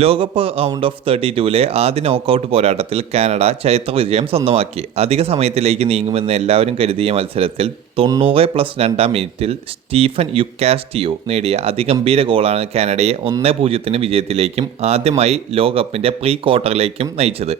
ലോകകപ്പ് round of 32-ലെ ആദ്യ knockout പോരാട്ടത്തിൽ കാനഡ ചരിത്ര വിജയം സ്വന്തമാക്കി. അധിക സമയത്തിലേക്ക് നീങ്ങുമെന്ന് എല്ലാവരും കരുതിയ മത്സരത്തിൽ 90+2 മിനിറ്റിൽ സ്റ്റീഫൻ യുക്കാസ്റ്റിയോ നേടിയ അതിഗംഭീര ഗോളാണ് കാനഡയെ 1-0 വിജയത്തിലേക്കും ആദ്യമായി ലോകകപ്പിൻ്റെ പ്രീ ക്വാർട്ടറിലേക്കും നയിച്ചത്.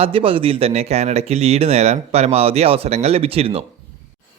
ആദ്യ പകുതിയിൽ തന്നെ കാനഡയ്ക്ക് ലീഡ് നേടാൻ പരമാവധി അവസരങ്ങൾ ലഭിച്ചിരുന്നു.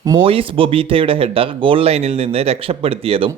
മോയിസ് ബൊബീറ്റയുടെ ഹെഡർ ഗോൾ ലൈനിൽ നിന്ന് രക്ഷപ്പെടുത്തിയതും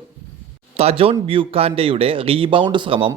തജോൺ ബ്യൂക്കാൻഡയുടെ റീബൗണ്ട് ശ്രമം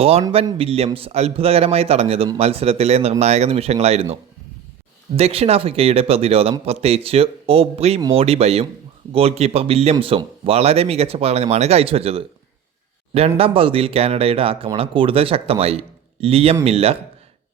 റോൺവൻ വില്യംസ് അത്ഭുതകരമായി തടഞ്ഞതും മത്സരത്തിലെ നിർണായക നിമിഷങ്ങളായിരുന്നു. ദക്ഷിണാഫ്രിക്കയുടെ പ്രതിരോധം, പ്രത്യേകിച്ച് ഓബ്രി മോഡിബയും ഗോൾ കീപ്പർ വില്യംസും വളരെ മികച്ച പ്രകടനമാണ് കാഴ്ചവെച്ചത്. രണ്ടാം പകുതിയിൽ കാനഡയുടെ ആക്രമണം കൂടുതൽ ശക്തമായി. Liam Miller,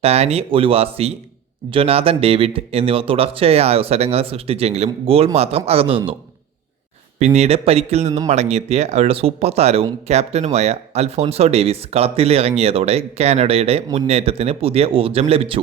Tani Oluwaseyi, Jonathan David എന്നിവർ തുടർച്ചയായ അവസരങ്ങൾ സൃഷ്ടിച്ചെങ്കിലും ഗോൾ മാത്രം അകന്നു നിന്നു. പിന്നീട് പരിക്കിൽ നിന്നും മടങ്ങിയെത്തിയ അവരുടെ സൂപ്പർ താരവും ക്യാപ്റ്റനുമായ അൽഫോൻസോ ഡേവിസ് കളത്തിലിറങ്ങിയതോടെ കാനഡയുടെ മുന്നേറ്റത്തിന് പുതിയ ഊർജം ലഭിച്ചു.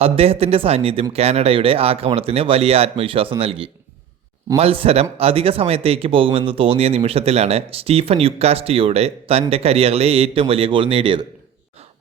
അദ്ദേഹത്തിൻ്റെ സാന്നിധ്യം കാനഡയുടെ ആക്രമണത്തിന് വലിയ ആത്മവിശ്വാസം നൽകി. മത്സരം അധിക സമയത്തേക്ക് പോകുമെന്ന് തോന്നിയ നിമിഷത്തിലാണ് സ്റ്റീഫൻ യുക്കാസ്റ്റിയോയുടെ തൻ്റെ കരിയറിലെ ഏറ്റവും വലിയ ഗോൾ നേടിയത്.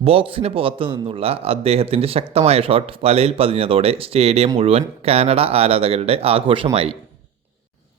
ബോക്സിന് പുറത്തു നിന്നുള്ള അദ്ദേഹത്തിൻ്റെ ശക്തമായ ഷോട്ട് വലയിൽ പതിഞ്ഞതോടെ സ്റ്റേഡിയം മുഴുവൻ കാനഡ ആരാധകരുടെ ആഘോഷമായി.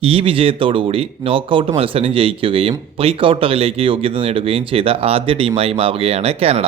ഈ വിജയത്തോടുകൂടി നോക്കൌട്ട് മത്സരം ജയിക്കുകയും പ്രീ ക്വാർട്ടറിലേക്ക് യോഗ്യത നേടുകയും ചെയ്ത ആദ്യ ടീമായി മാറുകയാണ് കാനഡ.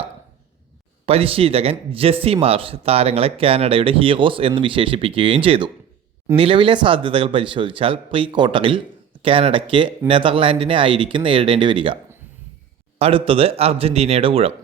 പരിശീലകൻ ജെസ്സി മാർഷ് താരങ്ങളെ കാനഡയുടെ ഹീറോസ് എന്ന് വിശേഷിപ്പിക്കുകയും ചെയ്തു. നിലവിലെ സാധ്യതകൾ പരിശോധിച്ചാൽ പ്രീ ക്വാർട്ടറിൽ കാനഡയ്ക്ക് നെതർലാൻഡിനെ ആയിരിക്കും നേരിടേണ്ടി വരിക. അടുത്തത് അർജന്റീനയുടെ ഊഴം.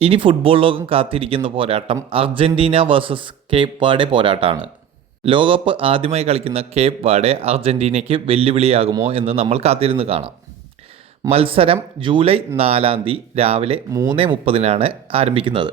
ഇനി ഫുട്ബോൾ ലോകം കാത്തിരിക്കുന്ന പോരാട്ടം അർജന്റീന വേഴ്സസ് കേപ്പ് വെർഡെ പോരാട്ടമാണ്. ലോകകപ്പ് ആദ്യമായി കളിക്കുന്ന കേപ്പ് വെർഡെ അർജന്റീനയ്ക്ക് വെല്ലുവിളിയാകുമോ എന്ന് നമ്മൾ കാത്തിരുന്ന് കാണാം. മത്സരം ജൂലൈ 4 രാവിലെ 3:30 ആരംഭിക്കുന്നത്.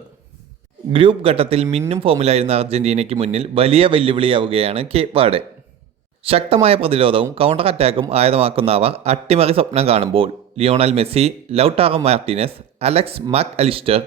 ഗ്രൂപ്പ് ഘട്ടത്തിൽ മിന്നും ഫോമിലായിരുന്ന അർജന്റീനയ്ക്ക് മുന്നിൽ വലിയ വെല്ലുവിളിയാവുകയാണ് കേപ്പ് വെർഡെ. ശക്തമായ പ്രതിരോധവും കൗണ്ടർ അറ്റാക്കും ആയുധമാക്കുന്ന അവർ അട്ടിമറി സ്വപ്നം കാണുമ്പോൾ Lionel Messi, Lautaro Martinez, Alex Mac Allister,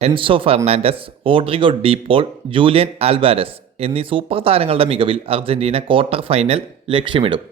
Enzo Fernandez, Rodrigo De Paul, Julian Alvarez എന്നീ സൂപ്പർ താരങ്ങളുടെ മികവിൽ അർജന്റീന ക്വാർട്ടർ ഫൈനൽ ലക്ഷ്യമിടും.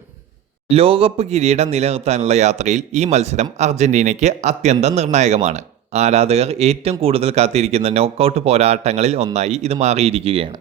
ലോകകപ്പ് കിരീടം നിലനിർത്താനുള്ള യാത്രയിൽ ഈ മത്സരം അർജന്റീനയ്ക്ക് അത്യന്തം നിർണായകമാണ്. ആരാധകർ ഏറ്റവും കൂടുതൽ കാത്തിരിക്കുന്ന നോക്കൌട്ട് പോരാട്ടങ്ങളിൽ ഒന്നായി ഇത് മാറിയിരിക്കുകയാണ്.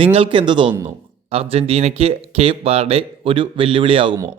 നിങ്ങൾക്ക് എന്ത് തോന്നുന്നു? അർജന്റീനയ്ക്ക് കേപ്പ് വെർഡെ ഒരു വെല്ലുവിളിയാകുമോ?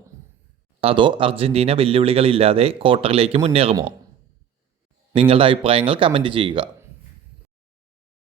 അതോ അർജന്റീന വെല്ലുവിളികളില്ലാതെ ക്വാർട്ടറിലേക്ക് മുന്നേറുമോ? നിങ്ങളുടെ അഭിപ്രായങ്ങൾ കമൻറ്റ് ചെയ്യുക.